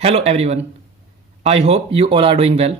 Hello everyone, I hope you all are doing well.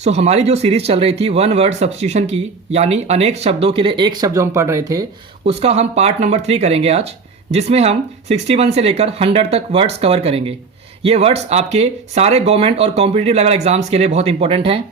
So हमारी जो series चल रही थी वन वर्ड सब्स्टिट्यूशन की, यानी अनेक शब्दों के लिए एक शब्द जो हम पढ़ रहे थे, उसका हम पार्ट नंबर 3 करेंगे आज, जिसमें हम 61 से लेकर 100 तक वर्ड्स कवर करेंगे। ये वर्ड्स आपके सारे गवर्नमेंट और कॉम्पिटिटिव लेवल एग्जाम्स के लिए बहुत इंपॉर्टेंट हैं।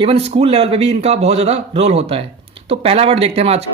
इवन स्कूल लेवल पे भी इनका बहुत ज़्यादा रोल होता है। तो पहला वर्ड देखते हैं हम आज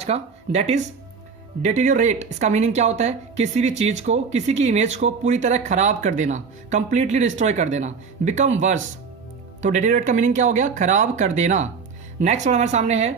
का, दैट इज डेटीरियोरेट। इसका मीनिंग क्या होता है? किसी भी चीज को, किसी की इमेज को पूरी तरह खराब कर देना, कंप्लीटली डिस्ट्रॉय कर देना। बिकम वर्स, तो डेटीरियोरेट का मीनिंग क्या हो गया? खराब कर देना। नेक्स्ट वर्ड हमारे सामने है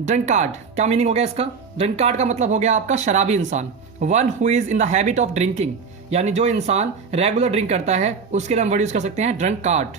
ड्रंकार्ड। क्या मीनिंग हो गया इसका? ड्रंकार्ड का मतलब हो गया आपका शराबी इंसान। One who is in the habit of drinking, यानी जो इंसान रेगुलर ड्रिंक करता है उसके लिए हम वर्ड यूज कर सकते हैं ड्रंकार्ड।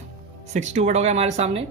62 वर्ड हो गया हमारे सामने।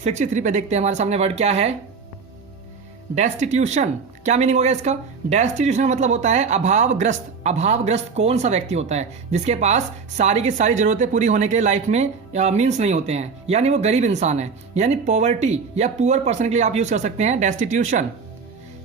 63 पे देखते हैं हमारे सामने वर्ड क्या है। डेस्टिट्यूशन। क्या मीनिंग हो गया इसका? डेस्टिट्यूशन का मतलब होता है अभावग्रस्त। अभावग्रस्त कौन सा व्यक्ति होता है? जिसके पास सारी की सारी जरूरतें पूरी होने के लिए लाइफ में मीन्स नहीं होते हैं, यानी वो गरीब इंसान है, यानी पॉवर्टी या पुअर पर्सन के लिए आप यूज कर सकते हैं डेस्टिट्यूशन।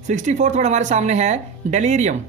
64th वर्ड हमारे सामने है डेलीरियम।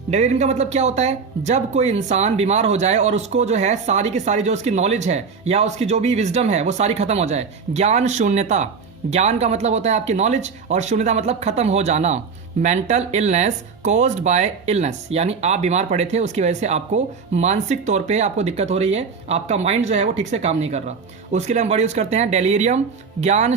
डेलीरियम का मतलब क्या होता है? जब कोई इंसान बीमार हो जाए और उसको जो है सारी की सारी जो उसकी नॉलेज है या उसकी जो भी विजडम है वो सारी खत्म हो जाए। ज्ञान शून्यता। ज्ञान का मतलब होता है आपकी नॉलेज और शून्यता मतलब खत्म हो जाना। Mental illness caused by illness, यानी आप बीमार पड़े थे, उसकी वजह से आपको मानसिक तौर पे आपको दिक्कत हो रही है, आपका माइंड जो है वो ठीक से काम नहीं कर रहा। उसके लिए हम वर्ड यूज करते हैं डेलीरियम, ज्ञान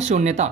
शून्यता।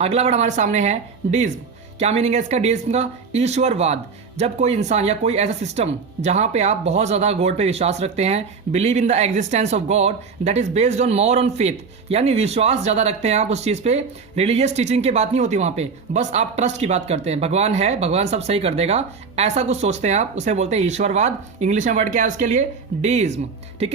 अगला वर्ड हमारे सामने है डीज्म। क्या मीनिंग है इसका? डीज्म का ईश्वरवाद। जब कोई इंसान या कोई ऐसा सिस्टम जहां पे आप बहुत ज़्यादा गॉड पे विश्वास रखते हैं, believe in the existence of God that is based on more on faith, यानी विश्वास ज़्यादा रखते हैं आप उस चीज़ पे। रिलीजियस टीचिंग की बात नहीं होती वहां पे, बस आप ट्रस्ट की बात करते हैं। भगवान है, भगवान सब सही कर देगा, ऐसा कुछ सोचते हैं आप, उसे बोलते हैं ईश्वरवाद। इंग्लिश में वर्ड क्या है उसके लिए? डीज्म। ठीक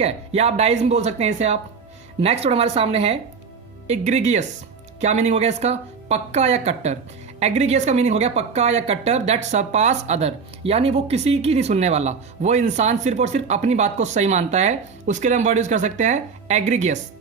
है, या आप डाइज्म बोल सकते हैं इसे आप। नेक्स्ट वर्ड हमारे सामने है एग्रीगियस। क्या मीनिंग हो गया इसका? पक्का या कट्टर। एग्रीगियस का मीनिंग हो गया पक्का या कट्टर, दैट सरपास अदर, यानी वो किसी की नहीं सुनने वाला, वो इंसान सिर्फ और सिर्फ अपनी बात को सही मानता है। उसके लिए हम वर्ड यूज कर सकते हैं एग्रीगियस।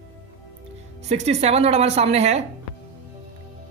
67 वर्ड हमारे सामने है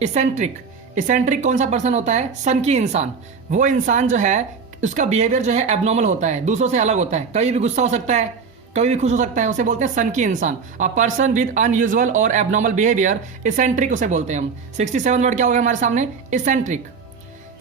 इसेंट्रिक। इसेंट्रिक कौन सा पर्सन होता है? सनकी इंसान। वो इंसान जो है उसका बिहेवियर जो है एबनॉर्मल होता है, दूसरों से अलग होता है, कभी भी गुस्सा हो सकता है, कभी भी खुश हो सकता है, उसे बोलते हैं सन की इंसान। अ पर्सन विद अनयूजुअल और एबनॉर्मल बिहेवियर, इसेंट्रिक उसे बोलते हैं हम। 67 वर्ड क्या होगा हमारे सामने? इसेंट्रिक।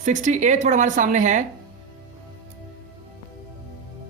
68 वर्ड हमारे सामने है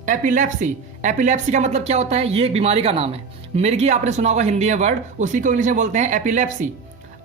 एपिलेप्सी। एपिलेप्सी का मतलब क्या होता है? ये एक बीमारी का नाम है। मिर्गी आपने सुना होगा हिंदी में वर्ड, उसी को इंग्लिश में बोलते हैं epilepsy.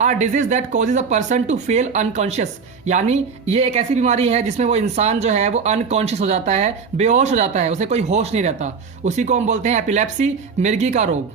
Are disease that causes a person to fall unconscious, यानी ये एक ऐसी बीमारी है जिसमें वो इंसान जो है वो अनकॉन्शियस हो जाता है, बेहोश हो जाता है, उसे कोई होश नहीं रहता, उसी को हम बोलते हैं एपिलेप्सी, मिर्गी का रोग।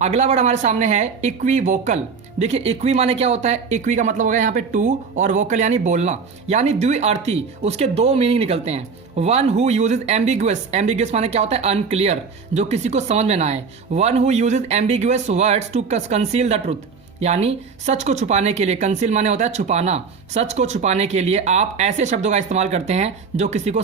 अगला वर्ड हमारे सामने है इक्वीवोकल। देखिए इक्वी माने क्या होता है? इक्वी का मतलब होगा यहाँ पे टू, और वोकल यानी बोलना, यानी द्विअर्थी। उसके दो मीनिंग निकलते हैं। One who uses ambiguous. Ambiguous माने क्या होता है? अनक्लियर, जो किसी को समझ में ना आए। One who uses ambiguous words to conceal the truth, यानी सच को छुपाने के लिए। कंसील माने होता है छुपाना। सच को छुपाने के लिए आप ऐसे शब्दों का इस्तेमाल करते हैं जो किसी को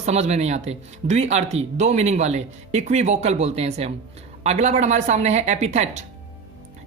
समझ में नहीं आते। द्विअर्थी, दो मीनिंग वाले, इक्विवोकल बोलते हैं इसे हम। अगला वर्ड हमारे सामने है एपिथेट।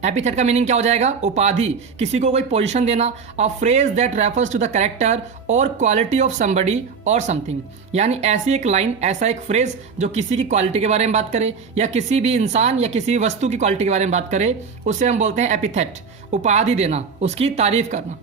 एपिथेट का मीनिंग क्या हो जाएगा? उपाधि, किसी को कोई पोजीशन देना। A phrase that refers to the character or quality of somebody or something, यानी ऐसी एक लाइन, ऐसा एक फ्रेज जो किसी की क्वालिटी के बारे में बात करे, या किसी भी इंसान या किसी भी वस्तु की क्वालिटी के बारे में बात करे, उसे हम बोलते हैं एपिथेट। उपाधि देना, उसकी तारीफ करना।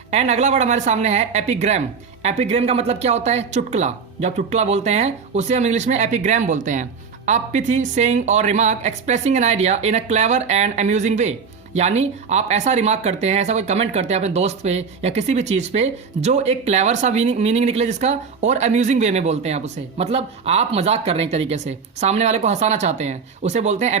एंड अगला वर्ड हमारे सामने है एपिग्राम। एपिग्राम का मतलब क्या होता है? चुटकुला। जब चुटकुला बोलते हैं उसे हम इंग्लिश में एपिग्राम बोलते हैं। A pithy saying or remark expressing an idea in a clever and amusing way, यानी आप ऐसा रिमार्क करते हैं, ऐसा कोई कमेंट करते हैं अपने दोस्त पे या किसी भी चीज़ पे जो एक क्लेवर सा मीनिंग निकले जिसका, और अम्यूजिंग वे में बोलते हैं आप उसे, मतलब आप मजाक कर रहे हैं एक तरीके से, सामने वाले को हंसाना चाहते हैं, उसे बोलते हैं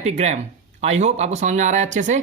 एपिग्राम। आई होप आपको समझ में आ रहा है अच्छे से।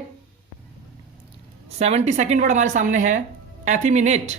72nd वर्ड हमारे सामने है एफिमिनेट।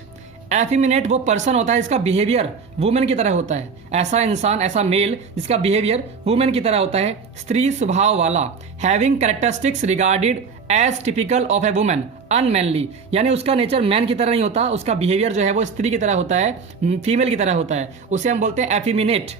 एफिमिनेट वो पर्सन होता है जिसका बिहेवियर वुमेन की तरह होता है। ऐसा इंसान, ऐसा मेल जिसका बिहेवियर वुमेन की तरह होता है, स्त्री स्वभाव वाला। Having characteristics regarded as typical of a women, unmanly, यानी उसका नेचर मैन की तरह नहीं होता, उसका बिहेवियर जो है वो स्त्री की तरह होता है, फीमेल की तरह होता है, उसे हम बोलते हैं एफिमिनेट।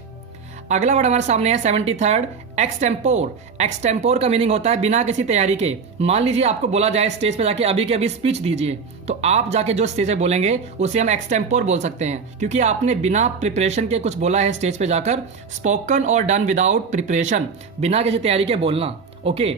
अगला वर्ड हमारे सामने है 73rd, एक्सटेम्पोर। एक्सटेम्पोर का मीनिंग होता है बिना किसी तैयारी के। मान लीजिए आपको बोला जाए स्टेज पे जाके अभी के अभी स्पीच दीजिए, तो आप जाके जो स्टेज पे बोलेंगे उसे हम एक्सटेम्पोर बोल सकते हैं, क्योंकि आपने बिना प्रिपरेशन के कुछ बोला है स्टेज पे जाकर। स्पोकन और डन विदाउट प्रिपरेशन, बिना किसी तैयारी के बोलना। ओके,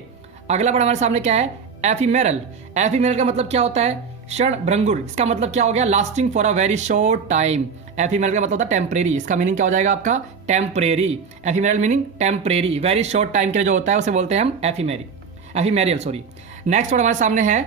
अगला वर्ड हमारे सामने क्या है? एफिमेरल। एफिमेरल का मतलब क्या होता है? क्षण भंगुर। इसका मतलब क्या हो गया? Lasting for a very short time. Ephemeral का मतलब होता है टेम्परेरी। इसका मीनिंग क्या हो जाएगा आपका? Temporary. Ephemeral meaning temporary, very short time के लिए जो होता है उसे बोलते हैं हम एफिमेरियल सॉरी। नेक्स्ट वर्ड हमारे सामने है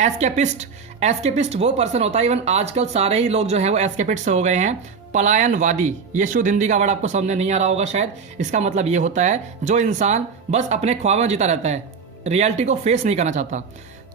एस्केपिस्ट। एस्केपिस्ट वो पर्सन होता है, इवन आजकल सारे ही लोग जो है वो एस्केपिस्ट हो गए हैं। पलायनवादी, ये शुद्ध हिंदी का वर्ड आपको समझ नहीं आ रहा होगा शायद। इसका मतलब ये होता है जो इंसान बस अपने ख्वाबों में जीता रहता है, रियलिटी को फेस नहीं करना चाहता।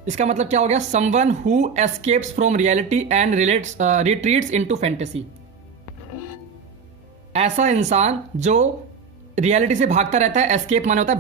इसका मतलब क्या हो गया? Someone who escapes from reality and retreats into fantasy. ऐसा इंसान जो रियलिटी से भागता रहता है। एस्केप माने होता है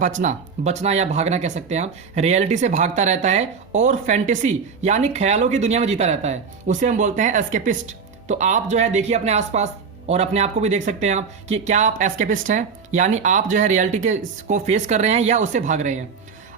बचना या भागना कह सकते हैं आप। रियलिटी से भागता रहता है और फैंटेसी यानी ख्यालों की दुनिया में जीता रहता है, उसे हम बोलते हैं एस्केपिस्ट। तो आप जो है देखिए अपने आसपास और अपने आप को भी देख सकते हैं आप कि क्या आप एस्केपिस्ट हैं, यानी आप जो है रियलिटी के को फेस कर रहे हैं या उससे भाग रहे हैं।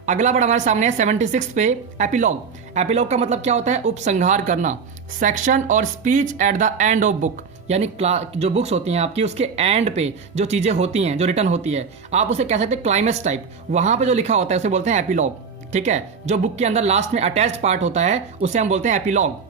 अगला वर्ड हमारे सामने है 76 पे एपिलॉग। एपिलॉग का मतलब क्या होता है? उपसंहार करना। सेक्शन और speech at the end of book, यानी जो बुक्स होती हैं आपकी उसके एंड पे जो चीज़ें होती हैं, जो रिटर्न होती है, आप उसे कह सकते हैं क्लाइमेक्स टाइप। वहाँ पे जो लिखा होता है उसे बोलते हैं एपिलॉग। ठीक है, जो बुक के अंदर लास्ट में अटैच्ड पार्ट होता है उसे हम बोलते हैं एपिलॉग।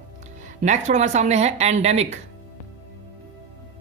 नेक्स्ट वर्ड हमारे सामने है एंडेमिक।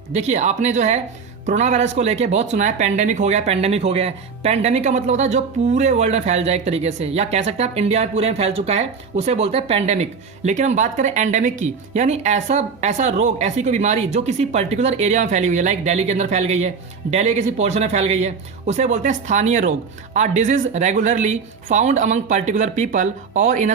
देखिए आपने जो है कोरोना वायरस को लेके बहुत सुना है, पेंडेमिक हो गया, पेंडेमिक हो गया। पेंडेमिक का मतलब होता है जो पूरे वर्ल्ड में फैल जाए एक तरीके से, या कह सकते हैं आप इंडिया में पूरे में फैल चुका है, उसे बोलते हैं पेंडेमिक। लेकिन हम बात करें एंडेमिक की, यानी ऐसा रोग, ऐसी कोई बीमारी जो किसी पर्टिकुलर एरिया में फैली हुई है, लाइक दिल्ली के अंदर फैल गई है, दिल्ली के किसी पोर्शन में फैल गई है, उसे बोलते हैं स्थानीय रोग। A disease regularly found among particular people और इन अ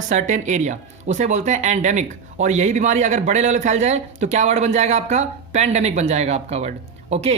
सर्टेन एरिया, उसे बोलते हैं एंडेमिक। और यही बीमारी अगर बड़े लेवल फैल जाए तो क्या वर्ड बन जाएगा आपका? पेंडेमिक बन जाएगा आपका वर्ड। ओके,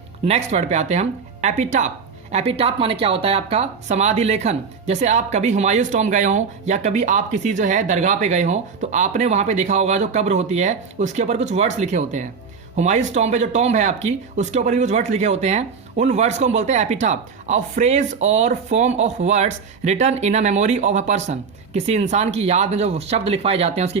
नेक्स्ट वर्ड पे आते हैं हम, एपिटाप। एपिटाप माने क्या होता है आपका? समाधि लेखन। जैसे आप कभी हुमायूं टॉम्ब गए हों या कभी आप किसी जो है दरगाह पे गए हों, तो आपने वहां पे देखा होगा जो कब्र होती है उसके ऊपर कुछ वर्ड्स लिखे होते हैं। हुमायूं टॉम्ब पे जो टॉम्ब है आपकी, उसके ऊपर भी कुछ वर्ड्स लिखे होते हैं। उन वर्ड्स को हम बोलते हैं epitaph. A phrase or form of words written in a memory of a person. किसी इंसान की याद में जो शब्द लिखवाए जाते हैं उसकी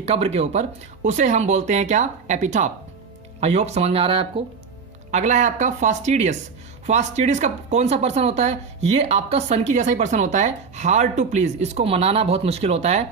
कब्र के ऊपर, उसे हम बोलते हैं क्या? एपिटाप। आई होप समझ में आ रहा है आपको। अगला है आपका फास्टिडियस। फास्टिडियस का कौन सा पर्सन होता है? ये आपका सन की जैसा ही पर्सन होता है, हार्ड टू प्लीज। इसको मनाना बहुत मुश्किल होता है।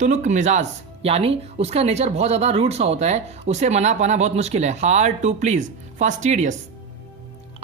तुनुक मिजाज, यानी उसका नेचर बहुत ज़्यादा रूड सा होता है, उसे मना पाना बहुत मुश्किल है। Hard to please, fastidious.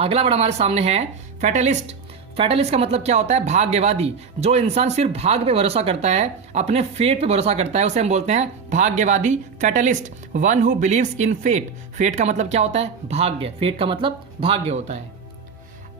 अगला वर्ड हमारे सामने है फैटलिस्ट। फैटलिस्ट का मतलब क्या होता है? भाग्यवादी। जो इंसान सिर्फ भाग्य पे भरोसा करता है, अपने फेट पे भरोसा करता है, उसे हम बोलते हैं भाग्यवादी, fatalist. One who believes in fate. Fate का मतलब क्या होता है? भाग्य। फेट का मतलब भाग्य होता है।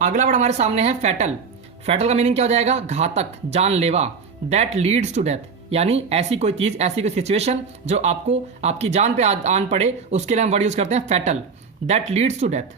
अगला वर्ड हमारे सामने है फैटल। फैटल का मीनिंग क्या हो जाएगा? घातक, जानलेवा। दैट लीड्स टू डेथ, यानी ऐसी कोई चीज, ऐसी कोई सिचुएशन जो आपको आपकी जान पे आन पड़े, उसके लिए हम वर्ड यूज करते हैं fatal. That leads to death.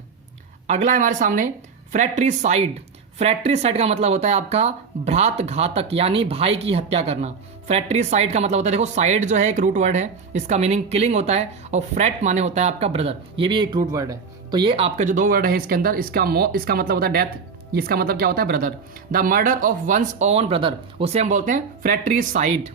अगला है हमारे सामने फ्रैट्रिसाइड। फ्रैट्रिसाइड का मतलब होता है आपका भ्रात घातक, यानी भाई की हत्या करना। फ्रैट्रिसाइड का मतलब होता है, देखो साइड जो है एक रूट वर्ड है, इसका मीनिंग किलिंग होता है, और फ्रैट माने होता है आपका ब्रदर, ये भी एक रूट वर्ड है। तो ये आपके जो दो वर्ड है इसके अंदर, इसका मतलब होता है डेथ, इसका मतलब क्या होता है? Brother. The murder of one's own brother, उसे हम बोलते हैं फ्रैट्रिसाइड।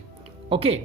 ओके,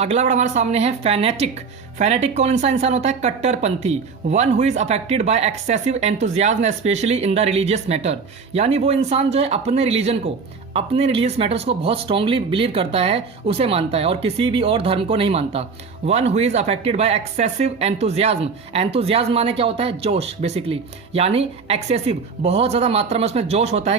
अगला वर्ड हमारे सामने है फैनेटिक। फैनेटिक कौन सा इंसान होता है? कट्टरपंथी। One who is affected by excessive enthusiasm specially in the religious matter, यानी वो इंसान जो है अपने रिलीजन को, अपने रिलीजियस मैटर्स को बहुत स्ट्रांगली बिलीव करता है, उसे मानता है, और किसी भी और धर्म को नहीं मानता। One who is affected by excessive enthusiasm. Enthusiasm माने क्या होता है? जोश बेसिकली, यानी एक्सेसिव, बहुत ज़्यादा मात्रा में उसमें जोश होता है।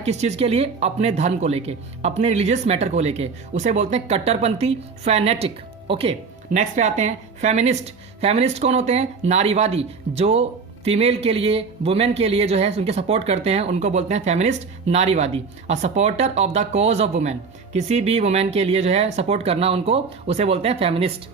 किस चीज़ के लिए? अपने धर्म को लेके, अपने रिलीजियस मैटर को लेके, उसे बोलते हैं कट्टरपंथी, फैनेटिक। ओके, नेक्स्ट पे आते हैं फेमिनिस्ट। फेमिनिस्ट कौन होते हैं? नारीवादी, जो फीमेल के लिए, वुमेन के लिए जो है उनके सपोर्ट करते हैं, उनको बोलते हैं फेमिनिस्ट, नारीवादी। A supporter of the cause of women, किसी भी वुमेन के लिए जो है सपोर्ट करना उनको, उसे बोलते हैं फेमिनिस्ट।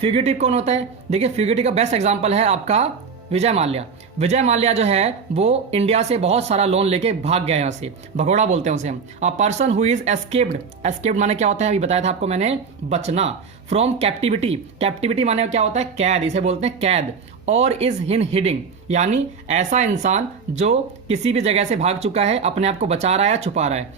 फ्यूगिटिव कौन होता है? देखिए फ्यूगिटिव का बेस्ट एग्जांपल है आपका विजय माल्या। विजय माल्या जो है वो इंडिया से बहुत सारा लोन लेके भाग गया यहाँ से, भगोड़ा बोलते हैं उसे हम। A person who is escaped, escaped माने क्या होता है, अभी बताया था आपको मैंने, बचना। फ्रॉम कैप्टिविटी, कैप्टिविटी माने क्या होता है, कैद, इसे बोलते हैं कैद। और इज इन हिडिंग, यानी ऐसा इंसान जो किसी भी जगह से भाग चुका है, अपने आप को बचा रहा है, छुपा रहा है,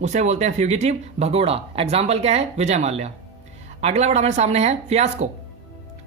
उसे बोलते हैं फ्यूगिटिव, भगोड़ा। एग्जाम्पल क्या है, विजय माल्या। अगला वर्ड हमारे सामने है फियास्को।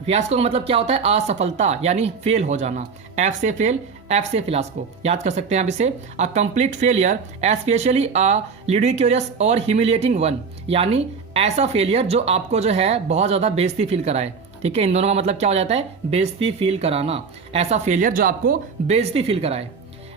फियास्को का मतलब क्या होता है, असफलता यानी फेल हो जाना। एफ से फेल, एफ से फियास्को, याद कर सकते हैं आप इसे। अ कंप्लीट फेलियर, एस्पेशली अ लिडिक्यूलियस और ह्यूमिलिएटिंग वन, यानी ऐसा फेलियर जो आपको जो है बहुत ज्यादा बेइज्जती फील कराए। ठीक है, इन दोनों का मतलब क्या हो जाता है, बेइज्जती फील कराना, ऐसा फेलियर जो आपको बेइज्जती फील कराए।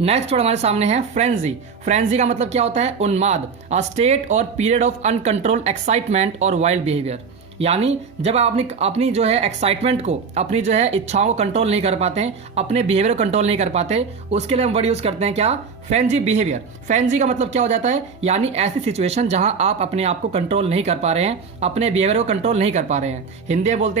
नेक्स्ट वर्ड हमारे सामने है फ्रेंजी। फ्रेंजी का मतलब क्या होता है, उन्माद। अ स्टेट और पीरियड ऑफ अनकंट्रोल्ड एक्साइटमेंट और वाइल्ड बिहेवियर, यानी जब आप अपनी जो है एक्साइटमेंट को, अपनी जो है इच्छाओं को कंट्रोल नहीं कर पाते हैं, अपने बिहेवियर को कंट्रोल नहीं कर पाते, उसके लिए हम वर्ड यूज करते हैं क्या, फ्रेंजी बिहेवियर। फ्रेंजी का मतलब क्या हो जाता है, यानी ऐसी सिचुएशन जहां आप अपने आप को कंट्रोल नहीं कर पा रहे हैं, अपने बिहेवियर को कंट्रोल नहीं कर पा रहे हैं, हिंदी में बोलते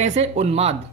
हैं इसे उन्माद।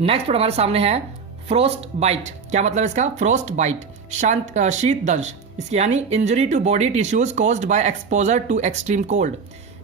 नेक्स्ट वर्ड हमारे सामने है फ्रोस्ट बाइट। क्या मतलब इसका, फ्रोस्ट बाइट, शीत दंश, इसकी यानी injury to body tissues caused by exposure to extreme cold.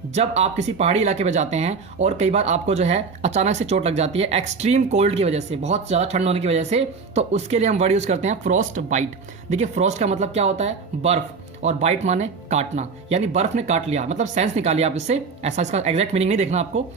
जब आप किसी पहाड़ी इलाके में जाते हैं और कई बार आपको जो है अचानक से चोट लग जाती है एक्सट्रीम कोल्ड की वजह से, बहुत ज़्यादा ठंड होने की वजह से, तो उसके लिए हम वर्ड यूज़ करते हैं फ्रोस्ट बाइट। देखिए फ्रोस्ट का मतलब क्या होता है, बर्फ, और बाइट माने काटना, यानी बर्फ ने काट लिया, मतलब सेंस निकालिए आप इससे, ऐसा इसका एग्जैक्ट मीनिंग नहीं देखना आपको।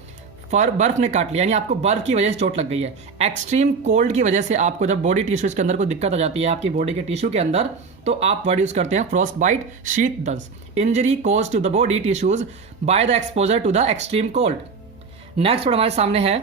बर्फ ने काट लिया यानी आपको बर्फ की वजह से चोट लग गई है। एक्सट्रीम कोल्ड की वजह से आपको जब बॉडी टिश्यूज के अंदर कोई दिक्कत आ जाती है, आपकी बॉडी के टिश्यू के अंदर, तो आप वर्ड यूज करते हैं फ्रॉस्ट बाइट, शीत दंश, injury caused to the body tissues by the exposure to the extreme cold. Next word हमारे सामने है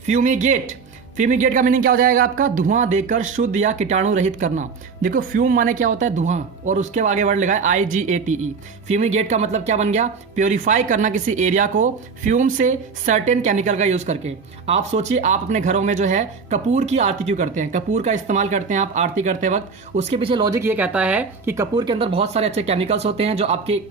फ्यूमिगेट। फ्यूमिगेट का मीनिंग क्या हो जाएगा आपका, धुआं देकर शुद्ध या कीटाणु रहित करना। देखो फ्यूम माने क्या होता है, धुआं, और उसके आगे वर्ड लगा है IGATE। फ्यूमिगेट का मतलब क्या बन गया, प्योरीफाई करना किसी एरिया को फ्यूम से सर्टेन केमिकल का यूज करके। आप सोचिए, आप अपने घरों में जो है कपूर की आरती क्यों करते हैं, कपूर का इस्तेमाल करते हैं आप आरती करते वक्त, उसके पीछे लॉजिक ये कहता है कि कपूर के अंदर बहुत सारे अच्छे केमिकल्स होते हैं जो आपके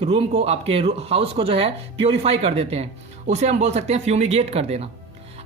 रूम को, आपके हाउस को जो है प्योरीफाई कर देते हैं, उसे हम बोल सकते हैं फ्यूमिगेट कर देना।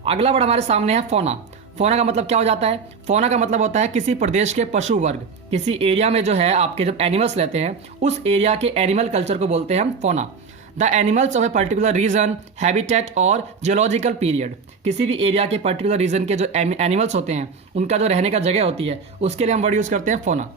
अगला वर्ड हमारे सामने है फोना। फोना का मतलब क्या हो जाता है, फोना का मतलब होता है किसी प्रदेश के पशु वर्ग, किसी एरिया में जो है आपके जब एनिमल्स लेते हैं, उस एरिया के एनिमल कल्चर को बोलते हैं हम fauna. The animals of a particular region, habitat or geological period, किसी भी एरिया के पर्टिकुलर रीजन के जो एनिमल्स होते हैं, उनका जो रहने का जगह होती है, उसके लिए हम वर्ड यूज करते हैं फोना।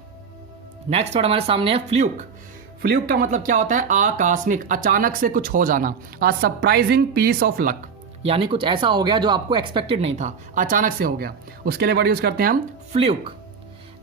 नेक्स्ट वर्ड हमारे सामने है फ्लूक। फ्लूक का मतलब क्या होता है, आकस्मिक, अचानक से कुछ हो जाना। A surprising piece of luck, यानी कुछ ऐसा हो गया जो आपको एक्सपेक्टेड नहीं था, अचानक से हो गया, उसके लिए वर्ड यूज करते हैं हम फ्लूक।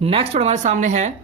नेक्स्ट वर्ड हमारे सामने है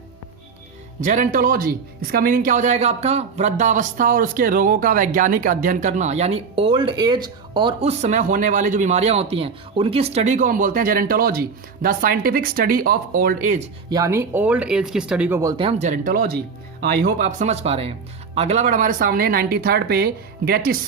जेरेंटोलॉजी। इसका मीनिंग क्या हो जाएगा आपका, वृद्धावस्था और उसके रोगों का वैज्ञानिक अध्ययन करना, यानी ओल्ड एज और उस समय होने वाली जो बीमारियां होती हैं उनकी स्टडी को हम बोलते हैं gerontology. The scientific study of old age, यानी ओल्ड एज की स्टडी को बोलते हैं हम जेरेंटोलॉजी। आई होप आप समझ पा रहे हैं। अगला वर्ड हमारे सामने 93rd पे ग्रेटिस।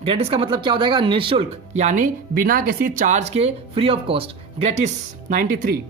ग्रेटिस का मतलब क्या हो जाएगा, निःशुल्क, यानी बिना किसी चार्ज के, फ्री ऑफ कॉस्ट, ग्रेटिस। 93।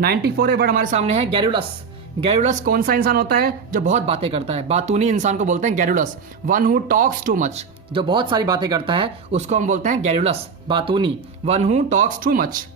94 वर्ड हमारे सामने है गैरुलस। गैरुलस कौन सा इंसान होता है, जो बहुत बातें करता है, बातूनी इंसान को बोलते हैं garrulous. One who talks too much, जो बहुत सारी बातें करता है, उसको हम बोलते हैं गैरुलस, बातूनी, one who talks too much.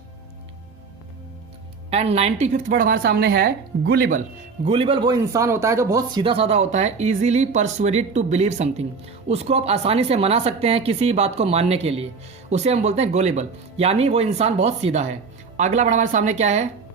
And 95th word हमारे सामने है गुलिबल। गुलिबल वो इंसान होता है जो बहुत सीधा साधा होता है, easily persuaded to believe something, उसको आप आसानी से मना सकते हैं किसी बात को मानने के लिए, उसे हम बोलते हैं गुलिबल, यानी वो इंसान बहुत सीधा है। अगला वर्ड हमारे सामने क्या है,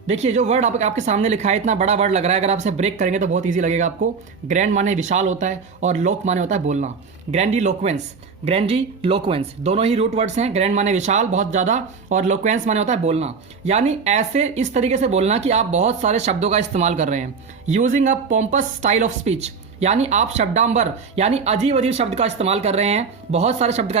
देखिए जो वर्ड आपके सामने लिखा है, इतना बड़ा वर्ड लग रहा है, अगर आप इसे ब्रेक करेंगे तो बहुत इजी लगेगा आपको। ग्रैंड माने विशाल होता है और लोक माने होता है बोलना। ग्रैंडी लोक्वेंस, ग्रैंडी लोक्वेंस दोनों ही रूट वर्ड्स हैं। ग्रैंड माने विशाल, बहुत ज़्यादा, और लोक्वेंस माने होता है बोलना, यानी ऐसे इस तरीके से बोलना कि आप बहुत सारे शब्दों का इस्तेमाल कर रहे हैं। Using a pompous style of speech, यानी आप शब्दांबर यानी अजीब अजीब शब्द का इस्तेमाल कर रहे हैं, बहुत सारे शब्द का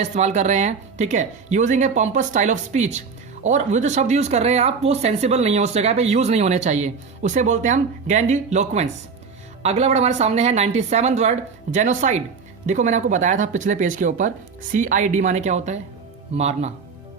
इस्तेमाल कर रहे हैं, ठीक है। Using a pompous style of speech, और वो जो शब्द यूज कर रहे हैं आप, वो सेंसिबल नहीं है, उस जगह पे यूज नहीं होने चाहिए, उसे बोलते हैं हम ग्रैंडिलोक्वेंस। अगला वर्ड हमारे सामने है 97th वर्ड जेनोसाइड। देखो मैंने आपको बताया था पिछले पेज के ऊपर, CID माने क्या होता है, मारना,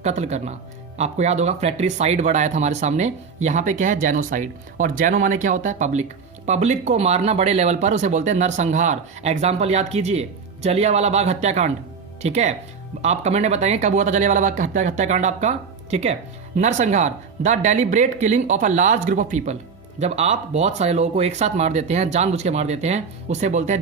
कत्ल करना। आपको याद होगा फ्रैट्रिसाइड वर्ड आया था हमारे सामने, यहाँ पे क्या है जेनोसाइड, और जेनो माने क्या होता है, पब्लिक, पब्लिक को मारना बड़े लेवल पर, उसे बोलते हैं नरसंहार। एग्जाम्पल याद कीजिए, जलियांवाला बाग हत्याकांड, ठीक है। आप कमेंट में बताएंगे कब हुआ था जलियांवाला बाग हत्याकांड आपका, ठीक है। नरसंहार, the deliberate killing of a large group of people, जब आप बहुत सारे लोगों को एक साथ मार देते हैं, जानबूझ के मार देते हैं, उसे बोलते हैं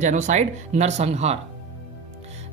जेनोसाइड, नरसंहार।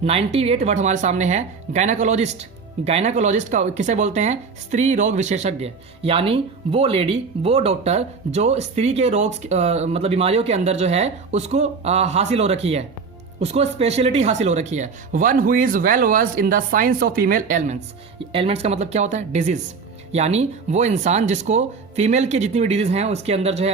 98 वर्ड हमारे सामने है गायनाकोलॉजिस्ट। गायनाकोलॉजिस्ट का किसे बोलते हैं? स्त्री रोग विशेषज्ञ, यानी वो लेडी, वो डॉक्टर जो स्त्री के रोग मतलब बीमारियों के अंदर जो है उसको हासिल हो रखी है, उसको स्पेशलिटी हासिल हो रखी है। One who is well versed in the science of female elements. Elements का मतलब क्या होता है? डिजीज, यानी वो इंसान जिसको फीमेल की जितनी भी डिजीज हैं उसके अंदर जो है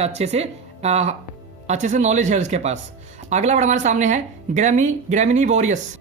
अच्छे से नॉलेज है उसके पास। अगला वर्ड हमारे सामने है ग्रेमिनीवोरस।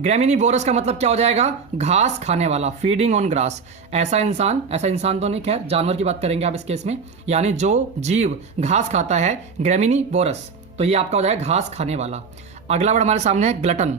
ग्रेमिनीवोरस का मतलब क्या हो जाएगा? घास खाने वाला, फीडिंग ऑन ग्रास। ऐसा इंसान तो नहीं, खैर जानवर की बात करेंगे आप इस केस में, यानी जो जीव घास खाता है, ग्रेमिनीवोरस, तो ये आपका हो जाएगा घास खाने वाला। अगला वर्ड हमारे सामने है ग्लटन।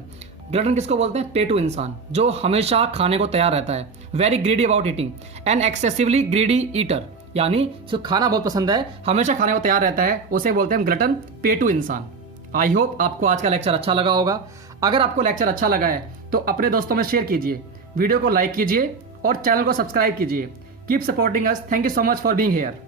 ग्लटन किसको बोलते हैं? पेटू इंसान, जो हमेशा खाने को तैयार रहता है। Very greedy about eating, an excessively greedy eater, यानी जो खाना बहुत पसंद है, हमेशा खाने को तैयार रहता है, उसे बोलते हैं ग्लटन, पेटू इंसान। आई होप आपको आज का लेक्चर अच्छा लगा होगा। अगर आपको लेक्चर अच्छा लगा है तो अपने दोस्तों में शेयर कीजिए, वीडियो को लाइक कीजिए और चैनल को सब्सक्राइब कीजिए। Keep supporting us. Thank you so much for being here.